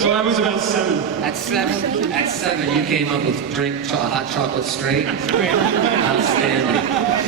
So I was about 7. At 7, you came up with hot chocolate straight. Outstanding.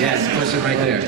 Yes, person right there.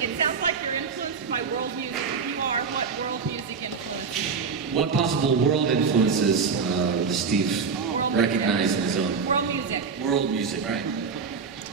It sounds like you're influenced by world music. If you are, what world music influences you? What possible world influences does Steve recognize in his own? World music. World music, right?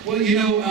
Well, you know,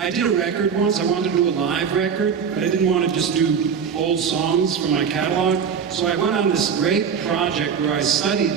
I did a record once. I wanted to do a live record, but I didn't want to just do old songs from my catalog. So I went on this great project where I studied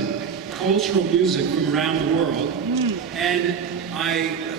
cultural music from around the world. And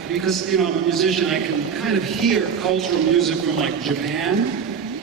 because, you know, I'm a musician, I can kind of hear cultural music from like Japan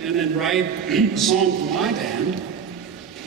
and then write a song for my band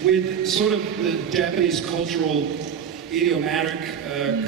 with sort of the Japanese cultural idiomatic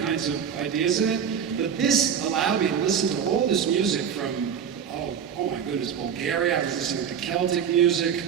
kinds of ideas in it. But this allowed me to listen to all this music from, oh my goodness, Bulgaria. I was listening to Celtic music,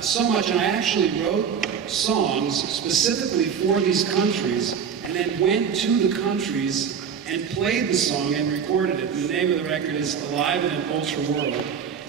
so much. And I actually wrote songs specifically for these countries and then went to the countries and played the song and recorded it. And the name of the record is Alive in an Ultra World.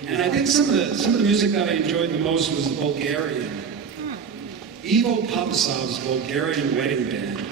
And I think some of the music that I enjoyed the most was the Bulgarian. Ivo Papasov's Bulgarian wedding band.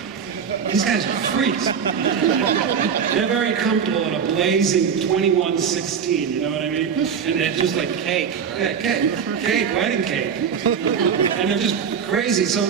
These guys are freaks. They're very comfortable in a blazing 2116, you know what I mean? And they're just like cake. Yeah, cake, wedding cake. And they're just crazy. So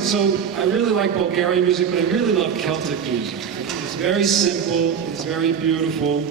I really like Bulgarian music, but I really love Celtic music. It's very simple, it's very beautiful.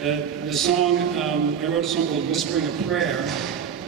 The song, I wrote a song called Whispering a Prayer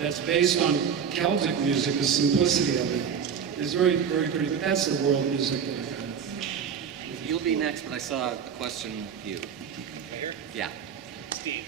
that's based on Celtic music, the simplicity of it. It's very, very pretty, but that's the world music that I got. You'll be next, but I saw a question for you. Right here? Yeah. Steve,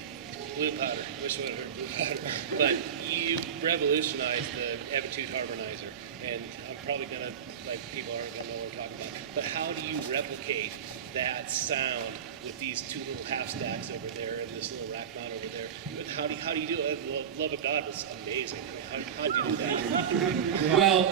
blue powder. Wish I would have heard blue powder. But you revolutionized the Attitude Harmonizer, and I'm probably gonna, like, people aren't gonna know what we're talking about. But how do you replicate that sound with these two little half stacks over there and this little rack mount over there? How do you do it? The Love of God was amazing. I mean, how do you do that? Well,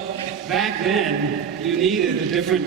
back then, you needed a different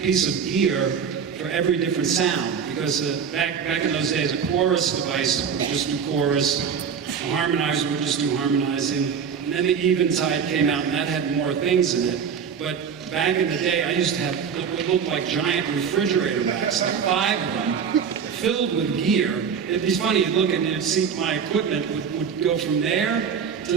piece of gear for every different sound, because back in those days, a chorus device would just do chorus, a harmonizer would just do harmonizing, and then the Eventide came out, and that had more things in it. But back in the day, I used to have what looked like giant refrigerator racks, like 5 of them, filled with gear. It'd be funny, you'd look and you'd see my equipment would go from there to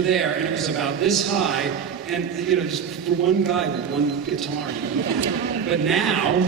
there, and it was about this high, and you know, just for one guy with one guitar. But now,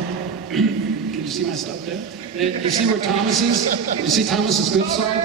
can you see my stuff there? You see where Thomas is? You see Thomas's good side?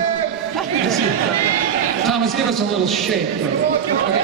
Thomas, give us a little shake, bro. Okay.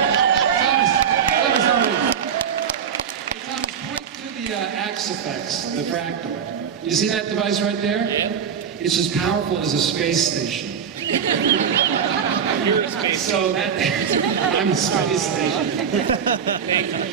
Thomas, point to the Axe Effects, the fractal. You see that device right there? Yeah. It's as powerful as a space station. You're a space. So that I'm a space station. Thank you.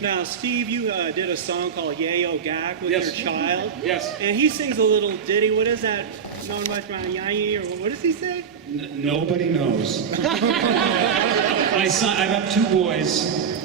Now, Steve, you did a song called Yayo Gak with Yes. your child. Yes. And he sings a little ditty. What is that? Known much around Yayi, or what does he say? Nobody knows. My son, I have 2 boys.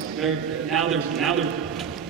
Now they're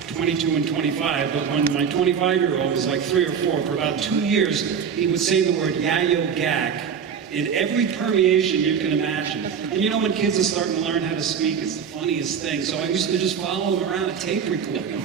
22 and 25, but when my 25-year-old was like 3 or 4, for about 2 years, he would say the word Yayo Gak in every permeation you can imagine. And you know, when kids are starting to learn how to speak, it's the funniest thing. So I used to just follow them around a tape recorder.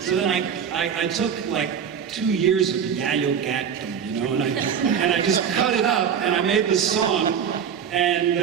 So then I took like 2 years of Yayo Gakdom, you know, and I just cut it up and I made this song, and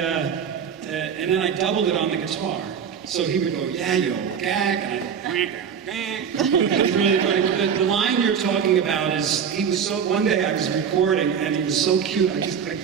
then I doubled it on the guitar. So he would go Yayo Gak, and I'd go It's really funny. The line you're talking about is, he was so, one day I was recording and he was so cute, I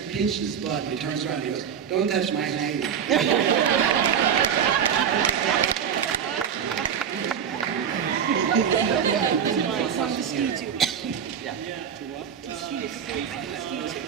pinched his butt and he turns around and he goes, "Don't touch my hand."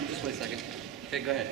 Just wait a second. Okay, go ahead.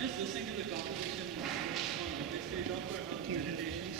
Just listening to the composition on the stage offer how meditations,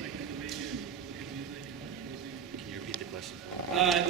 like the way you look at music and composing. Can you repeat the question?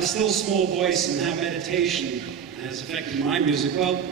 The still small voice and how meditation has affected my music. Well,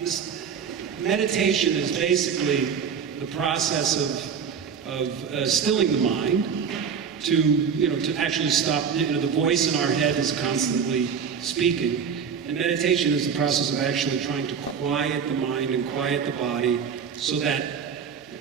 this meditation is basically the process of stilling the mind to actually stop. The voice in our head is constantly speaking, And meditation is the process of actually trying to quiet the mind and quiet the body so that,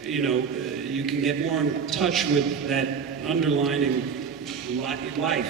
you can get more in touch with that underlying life,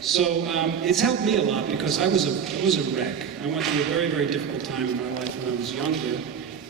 So it's helped me a lot because I was a wreck. I went through a very, very difficult time in my life when I was younger,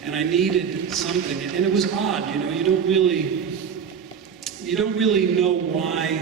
and I needed something. And it was odd, you don't really know why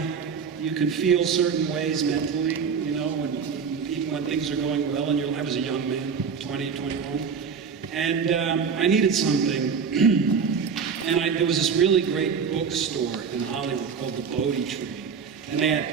you can feel certain ways mentally, even when things are going well in your life. I was a young man, 20, 21, and I needed something. And there was this really great bookstore in Hollywood called the Bodhi Tree. And they had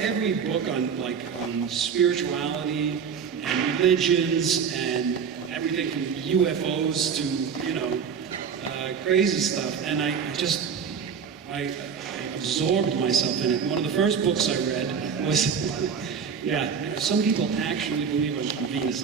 every book on spirituality and religions and everything from UFOs to, crazy stuff. And I absorbed myself in it. One of the first books I read was, some people actually believe I'm Venus.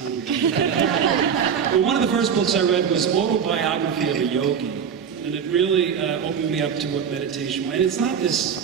But one of the first books I read was Autobiography of a Yogi. And it really opened me up to what meditation was. And it's not this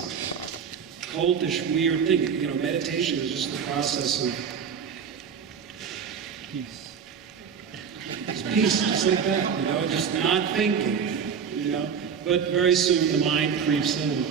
cultish, weird thing. Meditation is just the process of peace. It's peace, just like that, just not thinking, But very soon the mind creeps in.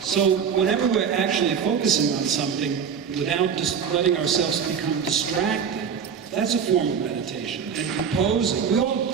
So whenever we're actually focusing on something without just letting ourselves become distracted, that's a form of meditation. And composing, we all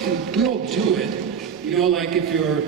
do it. Like if your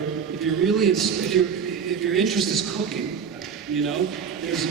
interest is cooking, there's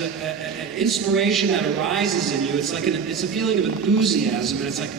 an inspiration that arises in you. It's like it's a feeling of enthusiasm, and it's like,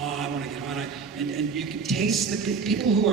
I want to get on it. And you can taste the people who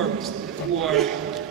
are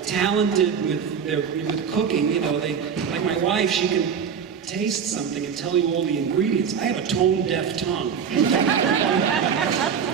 talented with cooking. Like my wife, she can taste something and tell you all the ingredients. I have a tone-deaf tongue.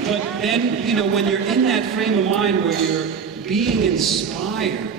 But then, when you're in that frame of mind where you're being inspired,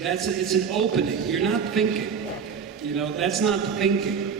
it's an opening. You're not thinking. That's not thinking.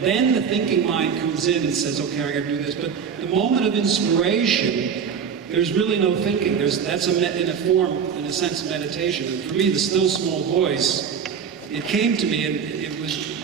Then the thinking mind comes in and says, okay, I gotta do this. But the moment of inspiration, there's really no thinking. That's in a sense, meditation. And for me, the still small voice, it came to me, and it was,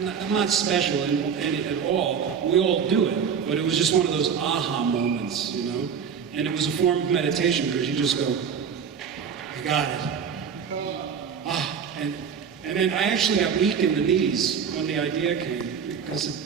I'm not special in it at all. We all do it. But it was just one of those aha moments, And it was a form of meditation because you just go, I got it. And then I actually got weak in the knees when the idea came because it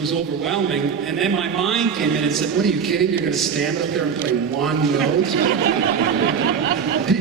was overwhelming. And then my mind came in and said, what are you kidding? You're going to stand up there and play one note?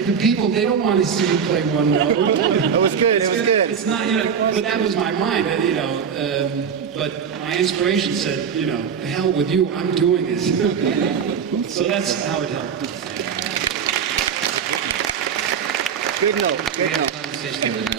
The people, they don't want to see you play one note. It was good. It's not, but that was my mind, but my inspiration said, the hell with you, I'm doing it. So that's how it helped. Good note.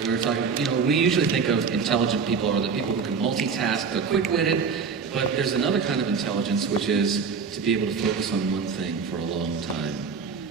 We were talking, we usually think of intelligent people or the people who can multitask, they're quick-witted, but there's another kind of intelligence which is to be able to focus on one thing for a long time.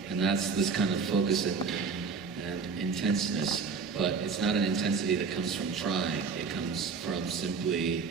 And that's this kind of focus and intenseness. But it's not an intensity that comes from trying. It comes from simply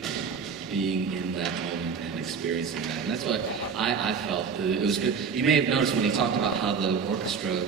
being in that moment and experiencing that. And that's what I felt. It was good. You may have noticed when he talked about how the orchestra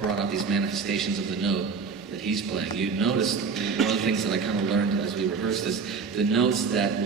brought out these manifestations of the note that he's playing. You noticed one of the things that I kind of learned as we rehearsed this, the notes that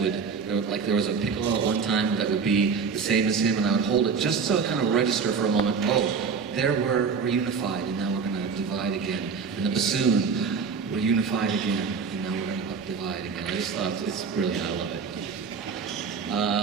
like there was a piccolo at one time that would be the same as him, and I would hold it just so it kind of register for a moment. Oh, there we're unified, and now we're going to divide again. And the bassoon, we're unified again, and now we're going to divide again. I just thought it's brilliant. I love it.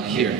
Here. You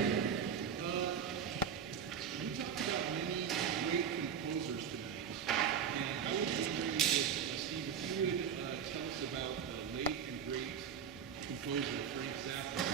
talked about many great composers tonight, and I was wondering if, Steve, if you would tell us about the late and great composer Frank Zappa.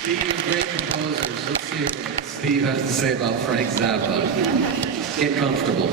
Speaking of great composers, let's see what Steve has to say about Frank Zappa. Get comfortable.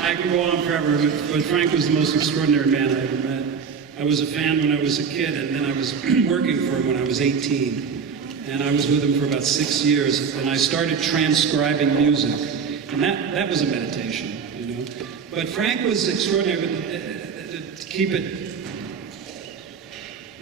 I could go on forever, but Frank was the most extraordinary man I ever met. I was a fan when I was a kid, and then I was working for him when I was 18. And I was with him for about 6 years, and I started transcribing music. And that was a meditation, But Frank was extraordinary, but to keep it...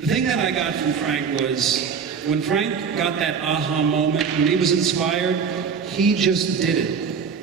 The thing that I got from Frank was, when Frank got that aha moment, when he was inspired, he just did it.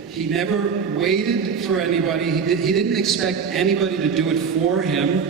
He never waited for anybody. He didn't expect anybody to do it for him.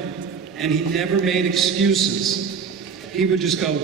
and he never made excuses. He would just go,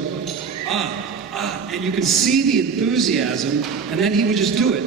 and you could see the enthusiasm, and then he would just do it.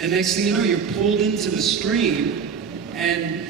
And next thing you know, you're pulled into the stream, and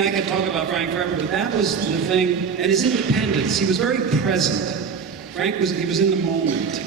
I could talk about Frank forever, but that was the thing, and his independence. He was very present. Frank was in the moment,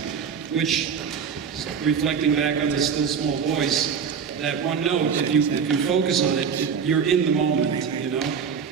which, reflecting back on this still small voice, that one note, if you focus on it, you're in the moment, you know?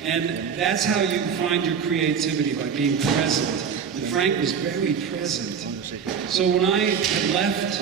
And that's how you find your creativity, by being present. And Frank was very present. So when I had left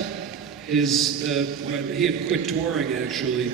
when he had quit touring, actually,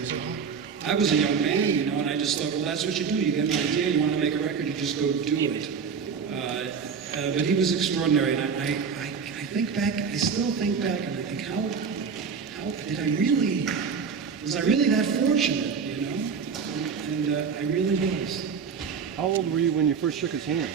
I was a young man, you know, and I just thought, well, that's what you do. You get an idea, you want to make a record, you just go do it. But he was extraordinary, and I think back, I still think back, and I think, how was I really that fortunate, you know? And I really was. How old were you when you first shook his hand?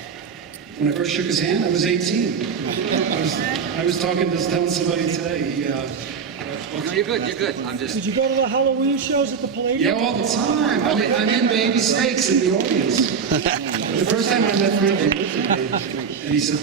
When I first shook his hand, I was 18. I was telling somebody today, No, you're good. I'm just... Did you go to the Halloween shows at the Palladium? Yeah, all the time. I'm in Baby Steaks in the audience. The first time I met Frank, he looked at me, and he said,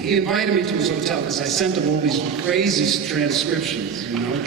he invited me to his hotel because I sent him all these crazy transcriptions, you know.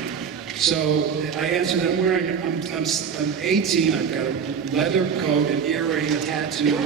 So I answered, I'm 18, I've got a leather coat, an earring, a tattoo,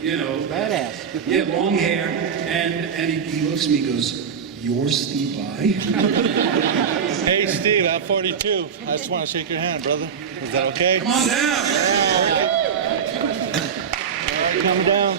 you know. Badass. Yeah, long hair, and he looks at me and goes, "You're Steve Vai?" Hey, Steve, I'm 42. I just want to shake your hand, brother. Is that okay? Come on down. Come down.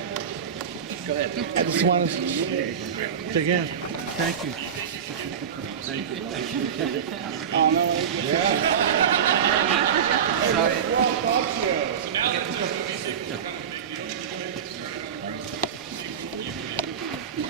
Go ahead. I just want to shake your hand. Thank you. Oh, no.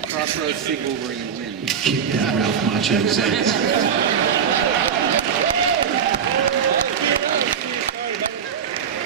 Crossroads sequel where you win. Keep that Ralph Macchio says.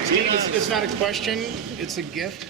Steve, it's not a question, it's a gift.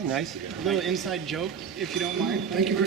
Oh, nice. A little inside joke, if you don't mind. Thank you.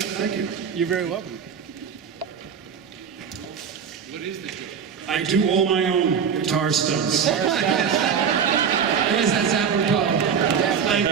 You're very welcome. I do all my own guitar stunts. There's that Zappa problem. Thank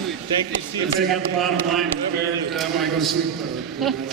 you. Thank you, Steve. Take out the bottom line when I go to sleep. What do you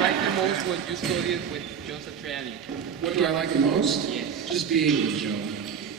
like the most when you studied with John Satriani? What do I like the most? Yes. Just being with Joe.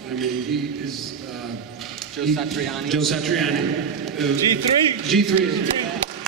I mean, he is... Joe Satriani. Joe Satriani. G3. G3.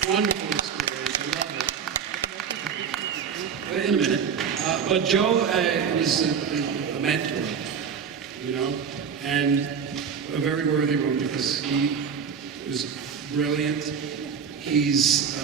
Wonderful experience. I love it. In a minute. But Joe was a mentor, you know, and a very worthy one because he was brilliant. He's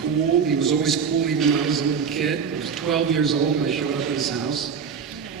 cool. He was always cool even when I was a little kid. I was 12 years old when I showed up at his house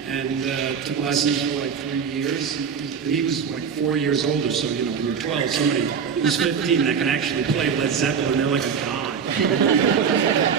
and took lessons for like 3 years. He was like 4 years older, so, you know, when you're 12, somebody who's 15 that can actually play Led Zeppelin, they're like a god.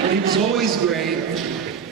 But he was always great,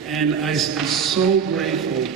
and I'm so grateful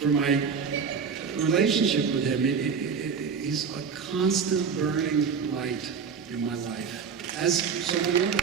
for my relationship with him. He's a constant burning light in my life, as so many others.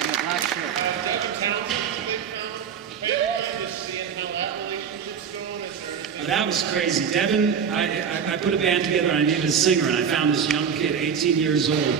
In the black shirt. Devin Townsend, they found playground, just seeing how that relationship's going. Is there anything? That was crazy. Devin, I put a band together and I needed a singer, and I found this young kid, 18 years old,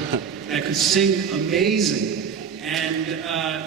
that could sing amazing. And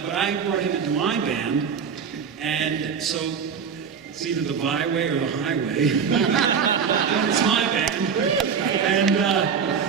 but I brought him into my band, and so it's either the byway or the highway. It's my band. And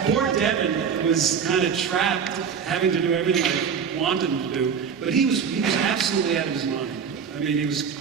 poor Devin was kind of trapped, having to do everything I wanted him to do. But he was absolutely out of his mind. I mean, he was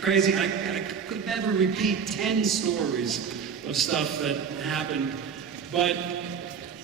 crazy. I could never repeat 10 stories of stuff that happened, but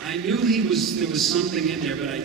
I knew there was something in there, but I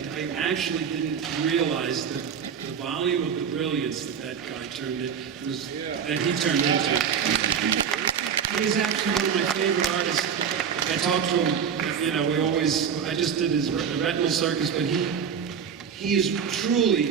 actually didn't realize the volume of the brilliance that guy that he turned into. He's actually one of my favorite artists. I talked to him, you know, I just did his retinal circus, but he is truly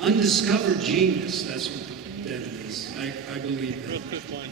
undiscovered genius. That's what Devin is. I believe that. Real quick one.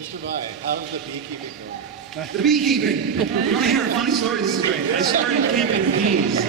Mr. Vai, how's the beekeeping going? The beekeeping. You want to hear a funny story? This is great. I started keeping bees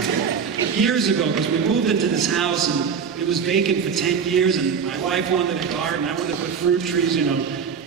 years ago because we moved into this house and it was vacant for 10 years, and my wife wanted a garden. I wanted to put fruit trees, you know.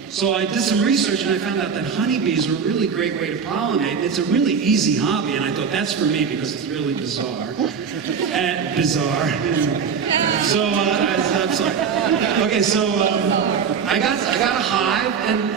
So I did some research, and I found out that honeybees are a really great way to pollinate. It's a really easy hobby, and I thought that's for me because it's really bizarre. Bizarre. So I'm sorry. Okay, so I got a hive, and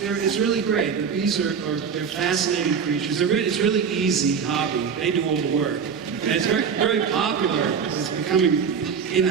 it's really great. The bees they're fascinating creatures. It's really easy hobby. They do all the work. And it's very, very popular. It's becoming, in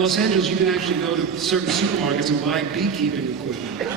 Los Angeles, you can actually go to certain supermarkets and buy beekeeping equipment.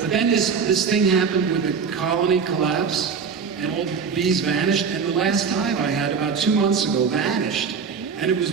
But then this thing happened with the colony collapse, and all the bees vanished, and the last hive I had about 2 months ago vanished. And it was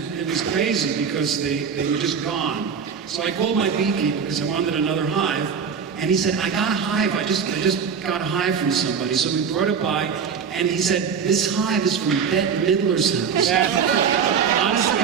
crazy because they were just gone. So I called my beekeeper because I wanted another hive, and he said, I got a hive, I just got a hive from somebody. So we brought it by, and he said, this hive is from Bette Midler's house. Honestly,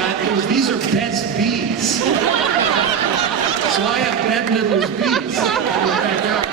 these are Bette's bees. So I have Bette Midler's bees in the backyard.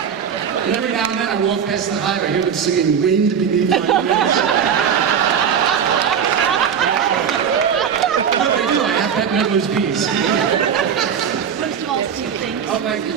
And every now and then I walk past the hive, I hear them singing Wind Beneath My Wings. No, I do, I have Bette Midler's bees. First of all, Steve, thank you. Oh, thank you.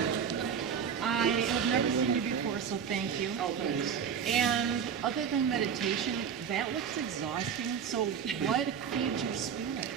I have never seen you before, so thank you. Oh, thanks. And other than meditation, that looks exhausting. So what feeds your spirit?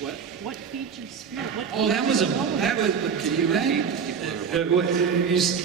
What? What feeds your spirit?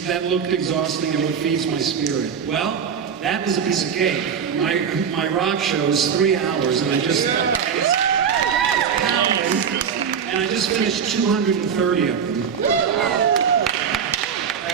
That looked exhausting, and what feeds my spirit? Well, that was a piece of cake. My rock show is 3 hours, and I just finished 230 of them.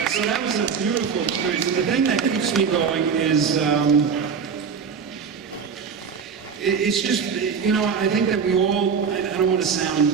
So that was a beautiful experience. And the thing that keeps me going is, it's just, you know, I think that we all, I don't want to sound,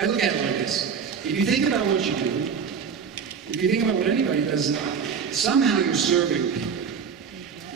I look at it like this. If you think about what you do, if you think about what anybody does, somehow you're serving people.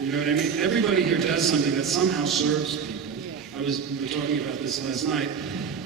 You know what I mean? Everybody here does something that somehow serves people. We were talking about this last night.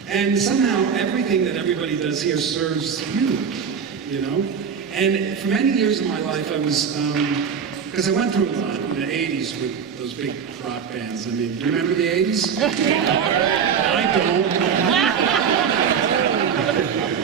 And somehow everything that everybody does here serves you, you know? And for many years of my life, I was, because I went through a lot in the 80s with those big rock bands. I mean, do you remember the 80s? I don't.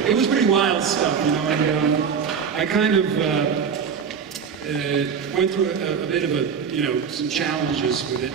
It was pretty wild stuff, you know, and I kind of went through a bit of a, you know, some challenges with it.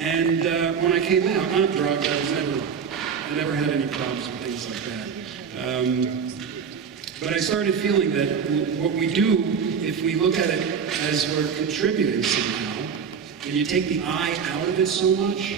And when I came out, I'm not drugged, I never had any problems with things like that. But I started feeling that what we do, if we look at it as we're contributing somehow, and you take the I out of it so much,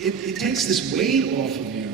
it takes this weight off of you.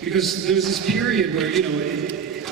Because there was this period where, you know,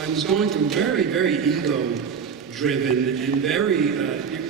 I was going through very, very ego-driven and very,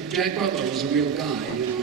Jack Butler was a real guy, you know.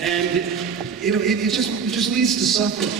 And you know, it just leads to suffering.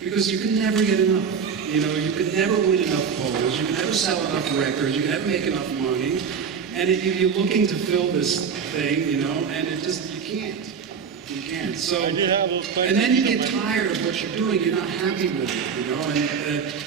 Because you can never get enough. You know, you can never win enough polls, you can never sell enough records, you can never make enough money, and you're looking to fill this thing, you know, and it just, you can't. You can't. So, and then you get tired of what you're doing, you're not happy with it, you know,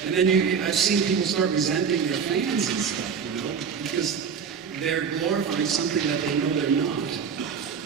and then I've seen people start resenting their fans and stuff, you know, because they're glorifying something that they know they're not.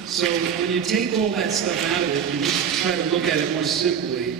So when you take all that stuff out of it, you just try to look at it more simply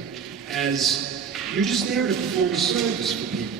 as you're just there to perform a service for people.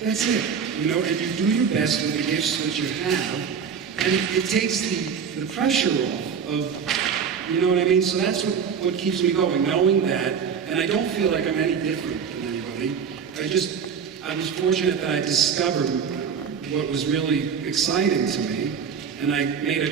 That's it, you know, and you do your best with the gifts that you have, and it takes the pressure off of, you know what I mean? So that's what keeps me going, knowing that, and I don't feel like I'm any different than anybody. I was fortunate that I discovered what was really exciting to me, and I made a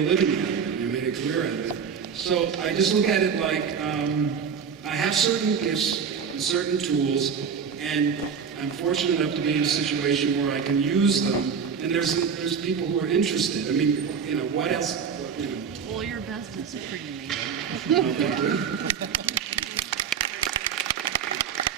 living out of it, and I made a career out of it. So I just look at it like, I have certain gifts, certain tools, and I'm fortunate enough to be in a situation where I can use them, and there's people who are interested. I mean, you know, what else? You know. Well, your business is pretty amazing.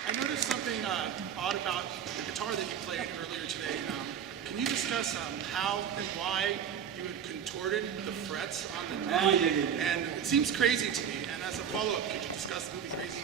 I noticed something odd about the guitar that you played earlier today. Can you discuss how and why you had contorted the frets on the neck? And it seems crazy to me. And as a follow-up, could you discuss the movie Crazy?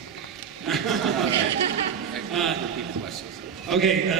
Okay,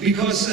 because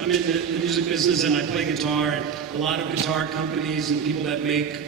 I'm in the music business and I play guitar, a lot of guitar companies and people that make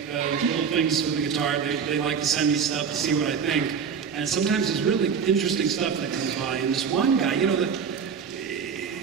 little things for the guitar, they like to send me stuff to see what I think. And sometimes there's really interesting stuff that comes by. And this one guy, you know,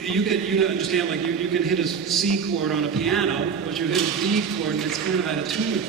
you understand, like you can hit a C chord on a piano, but you hit a D chord and it's kind of out of tune.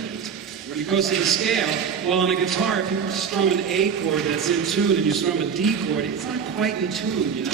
Because of the scale, well, on a guitar, if you strum an A chord that's in tune and you strum a D chord, it's not quite in tune, you know?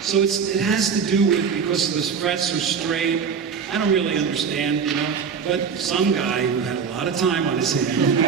So it has to do with, because the frets are straight. I don't really understand, you know? But some guy who had a lot of time on his hand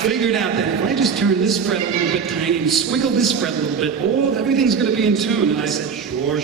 figured out that if I just turn this fret a little bit tiny and swiggle this fret a little bit, everything's going to be in tune. And I said, sure,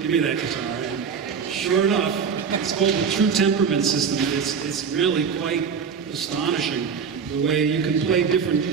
give me that guitar. And sure enough, it's called the True Temperament System. It's really quite astonishing the way you can play different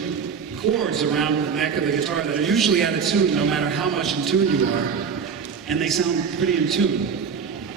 chords around the neck of the guitar that are usually out of tune no matter how much in tune you are, and they sound pretty in tune.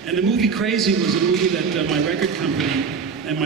And the movie Crazy was a movie that my record company and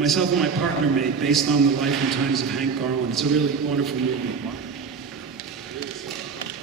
myself and my partner made based on the life and times of Hank Garland. It's a really wonderful movie.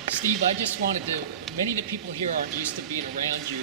Steve, I just wanted to, many of the people here aren't used to being around you.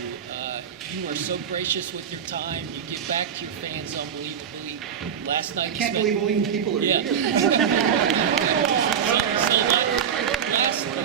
You are so gracious with your time. You give back to your fans unbelievably. Last night I can't believe people are here.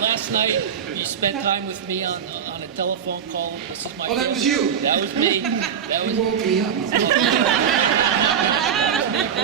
Last night you spent time with me on a telephone call. This is my that was you. That was me. That was woke me up.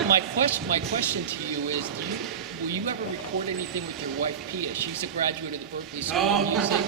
My question to you is, will you ever record anything with your wife, Pia? She's a graduate of the Berklee School of Music.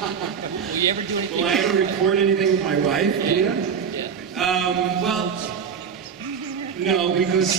Will you ever do anything? Will I ever record anything with my wife, Pia? Yeah. Well, no, because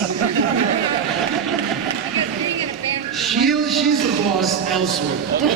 she's the boss elsewhere. No,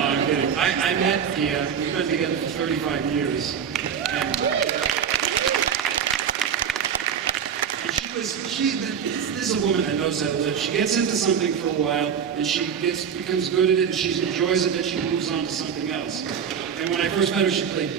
I'm kidding. I met Pia. We've been together for 35 years. And this is a woman that knows how to live. She gets into something for a while, and she becomes good at it, and she enjoys it, and she moves on to something else. And when I first met her, she played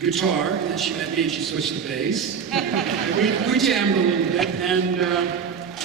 guitar, and then she met me, and she switched to bass. And we jammed a little bit, and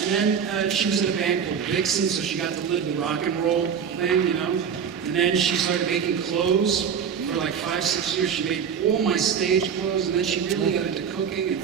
then she was in a band called Vixen, so she got to live the rock and roll thing, you know. And then she started making clothes for like 5-6 years. She made all my stage clothes, and then she really got into cooking, and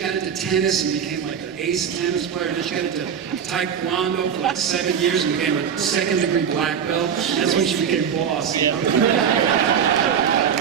got into tennis and became like an ace tennis player, and then she got into taekwondo for like 7 years and became a 2nd-degree black belt. That's when she became boss. Yeah.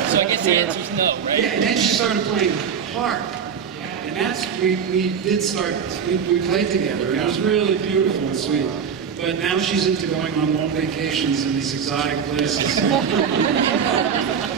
So I guess the answer is no, right? Yeah, and then she started playing harp. And that's, we played together. It was really beautiful and sweet. But now she's into going on long vacations in these exotic places. All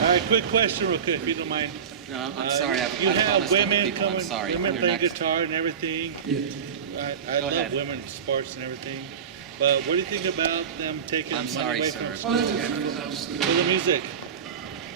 right, quick question real quick, if you don't mind. No, I'm sorry. You have women coming, women playing next. guitar and everything. Yeah. I love women's sports and everything. But what do you think about them taking money away from schools? For the music.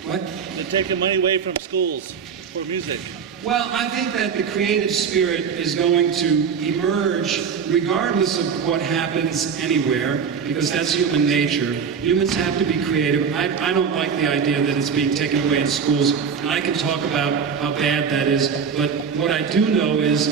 What? They're taking money away from schools for music. Well, I think that the creative spirit is going to emerge regardless of what happens anywhere, because that's human nature. Humans have to be creative. I don't like the idea that it's being taken away in schools, and I can talk about how bad that is, but what I do know is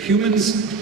humans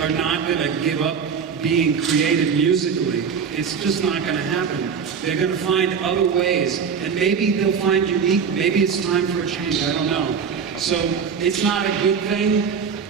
are not going to give up being creative musically. It's just not going to happen. They're going to find other ways, and maybe they'll find unique, maybe it's time for a change, I don't know. So it's not a good thing,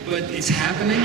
but it's happening.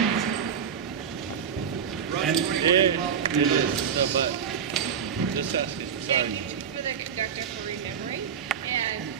And it is. No, but just asking. Sorry. Thank you for the conductor for remembering. And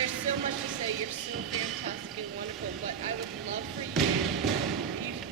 there's so much to say. You're so fantastic and wonderful. But I would love for you.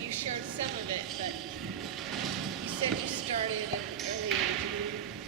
You shared some of it, but you said you started at an early age and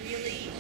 you really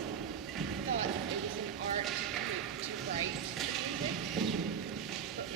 thought it was an art to write music.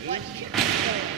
What kept you going?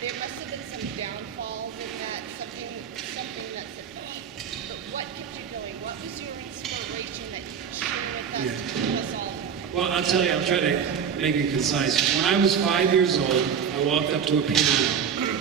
There must have been some downfalls in that, something that said, but what kept you going? What was your inspiration that you could share with us, to give us all? well, I'll tell you, I'll try to make it concise. When I was 5 years old, I walked up to a piano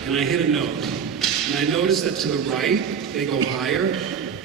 and I hit a note. And I noticed that to the right, they go higher,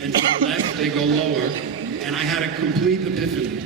and to the left, they go lower. And I had a complete epiphany.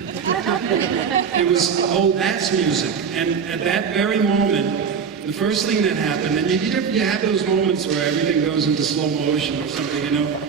It was, oh, that's music. And at that very moment, the first thing that happened, and you have those moments where everything goes into slow motion or something, you know.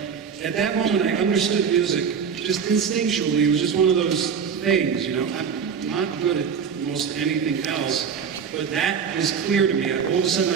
At that moment, I understood music just instinctually. It was just one of those things, you know. I'm not good at most anything else. But that was clear to me. All of a sudden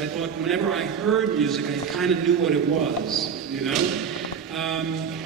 I thought whenever I heard music, I kind of knew what it was, you know?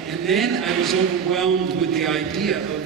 And then I was overwhelmed with the idea of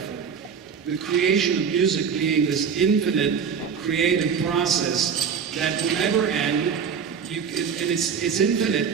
the creation of music being this infinite creative process that will never end. And it's infinite.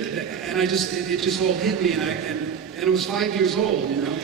And it just all hit me. And I was 5 years old, you know?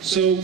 So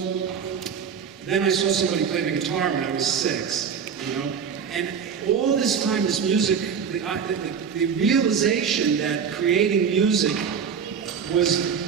then I saw somebody play the guitar when I was 6, you know? And all this time, this music, the realization that creating music was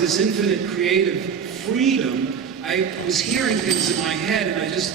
this infinite creative freedom. I was hearing things in my head, and I just,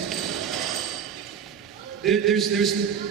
there's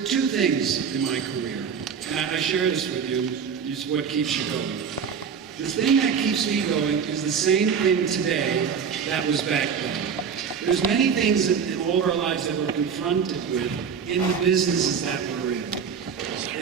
two things in my career, and I share this with you, is what keeps you going. The thing that keeps me going is the same thing today that was back then. There's many things in all of our lives that we're confronted with in the businesses that we're in.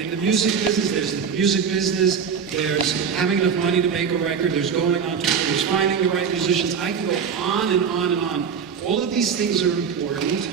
In the music business, there's the music business, there's having enough money to make a record, there's going on tour, there's finding the right musicians. I can go on and on and on. All of these things are important,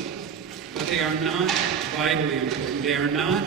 but they are not vitally important. They are not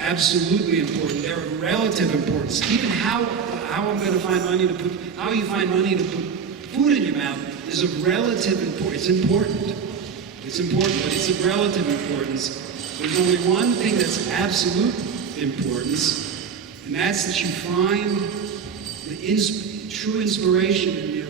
absolutely important. They're of relative importance. Even how I'm going to find money to put, how you find money to put food in your mouth is of relative importance. It's important. It's important, but it's of relative importance. There's only one thing that's absolute importance, and that's that you find the true inspiration in you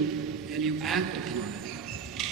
and you act upon it.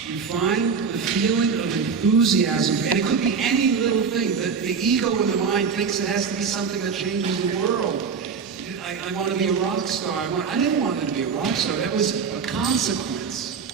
You find the feeling of enthusiasm, and it could be any little thing. The ego in the mind thinks it has to be something that changes the world. I want to be a rock star. I didn't want to be a rock star. That was a consequence.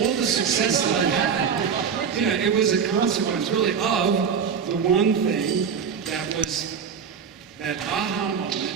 All the success that I had, it was a consequence, really, of the one thing that was that aha moment.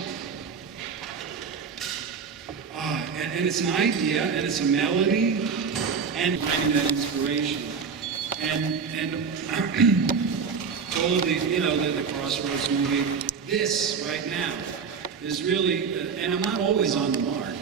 And it's an idea, and it's a melody, and finding that inspiration. And all of the Crossroads movie, this right now is really, and I'm not always on the mark,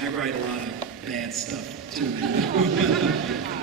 I write a lot of bad stuff too.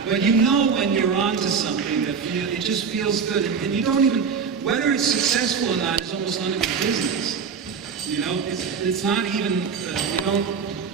But when you're onto something that it just feels good, and you don't even, whether it's successful or not is almost none of your business. It's not even,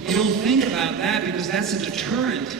you don't think about that because that's a deterrent.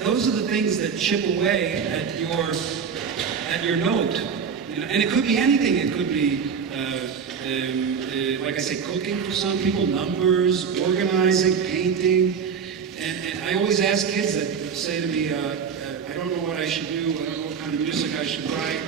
Those are the things that chip away at your note. And it could be anything. It could be, like I say, cooking for some people, numbers, organizing, painting. And I always ask kids that say to me, I don't know what I should do, I don't know what kind of music I should write.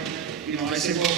I say, well,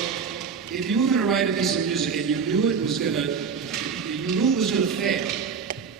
if you were going to write a piece of music and you knew it was going to fail,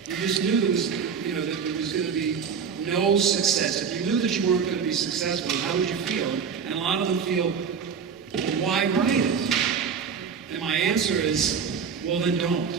you just knew it was, that there was going to be no success. If you knew that you weren't going to be successful, how would you feel? And a lot of them feel, well, why write it? And my answer is, well, then don't.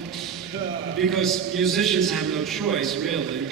Because musicians have no choice, really.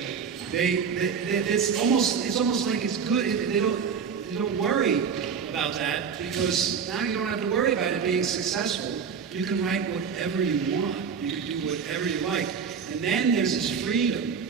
It's almost like it's good. They don't worry about that because now you don't have to worry about it being successful. You can write whatever you want. You can do whatever you like. And then there's this freedom,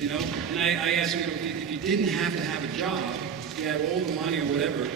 And I ask you, if you didn't have to have a job, if you had all the money or whatever,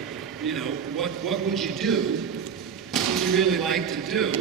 what would you do? What would you really like to do?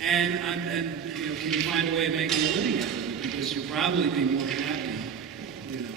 And can you find a way of making a living out of it? Because you'll probably be more happy.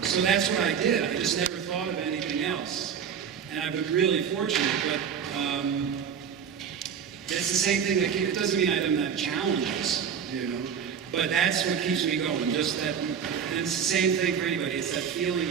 So that's what I did. I just never thought of anything else. And I've been really fortunate, but it's the same thing. It doesn't mean I don't have challenges, But that's what keeps me going. Just that, and it's the same thing for anybody. It's that feeling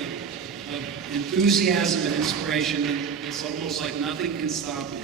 of enthusiasm and inspiration. It's almost like nothing can stop me.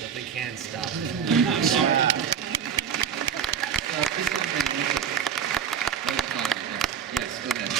Nothing can stop it. I'm sorry. Yes, go ahead.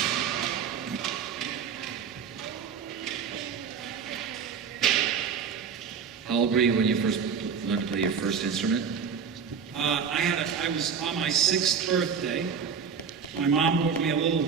How old were you when you first learned to play your first instrument? I was on my 6th birthday. My mom bought me a little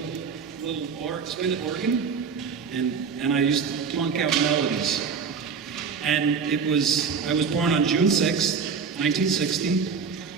spinet organ, and I used to plunk out melodies. And I was born on June 6th, 1960.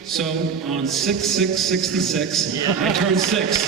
So on 6/6/66, I turned 6.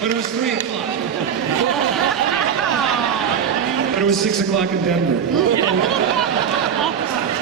But it was 3 o'clock. it was 6 o'clock in Denver.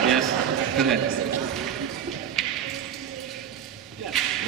Yes, go ahead.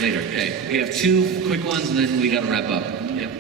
Later, okay. We have two quick ones and then we gotta wrap up. Yep.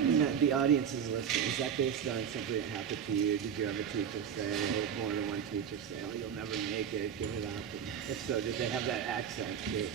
The audience is listening. Is that based on something that happened to you? Did you have a teacher say, or more than one teacher say, oh, you'll never make it, give it up? And if so, did they have that accent too?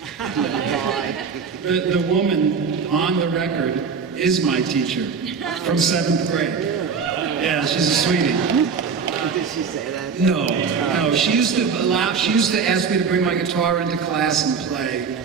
The woman on the record is my teacher from 7th grade. Yeah, she's a sweetie. Did she say that? No. She used to ask me to bring my guitar into class and play.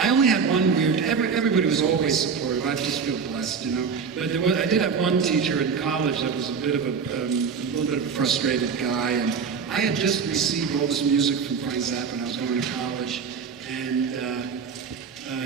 I only had one weird. Everybody was always supportive. I just feel blessed, you know. But I did have one teacher in college that was a little bit of a frustrated guy, and I had just received all this music from Frank Zappa when I was going to college, and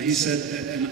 he said, and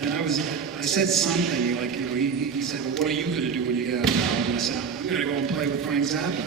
I said something like, you know, he said, well, what are you going to do when you get out of college? And I said, I'm going to go and play with Frank Zappa.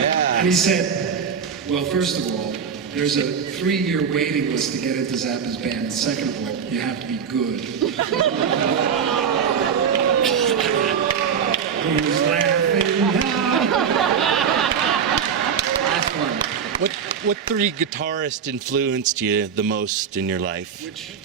Yeah. And he said, well, first of all, there's a 3-year waiting list to get into Zappa's band. And second of all, you have to be good. Who's laughing now? Last one. What three guitarists influenced you the most in your life? Which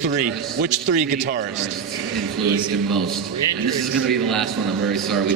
three guitarists influenced him most? And this is going to be the last one. I'm very sorry.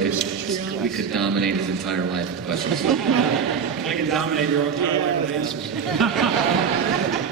We could dominate his entire life with questions. I can dominate your entire life with answers.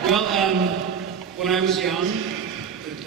Well, when I was young,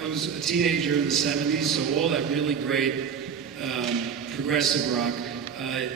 I was a teenager in the 70s, so all that really great progressive rock. I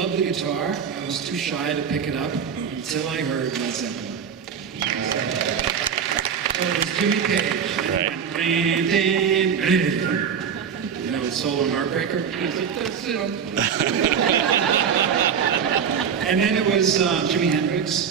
loved the guitar. I was too shy to pick it up until I heard Led Zeppelin. So it was Jimmy Page. Right. You know, it's Solo and Heartbreaker. And then it was Jimi Hendrix.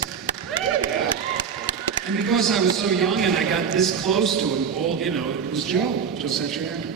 And because I was so young and I got this close to him, it was Joe Satriani.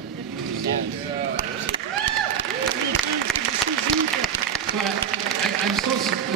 I'm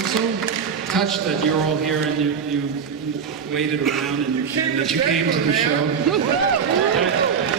so touched that you're all here and you waited around and that you came to the show.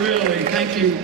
Really, thank you.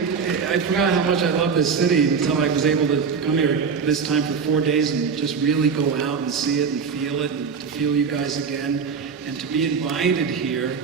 I forgot how much I love this city until I was able to come here this time for 4 days and just really go out and see it and feel it and to feel you guys again and to be invited here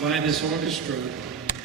by this orchestra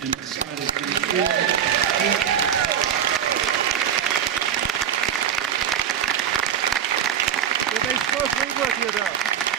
and decided to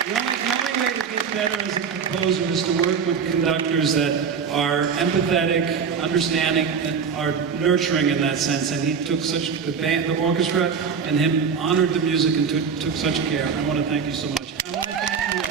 The only way to get better as a composer is to work with conductors that are empathetic, understanding, and are nurturing in that sense. And he took the orchestra, and him honored the music and took such care. I want to thank you so much. I want to thank you all.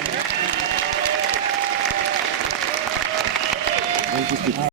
Thank you.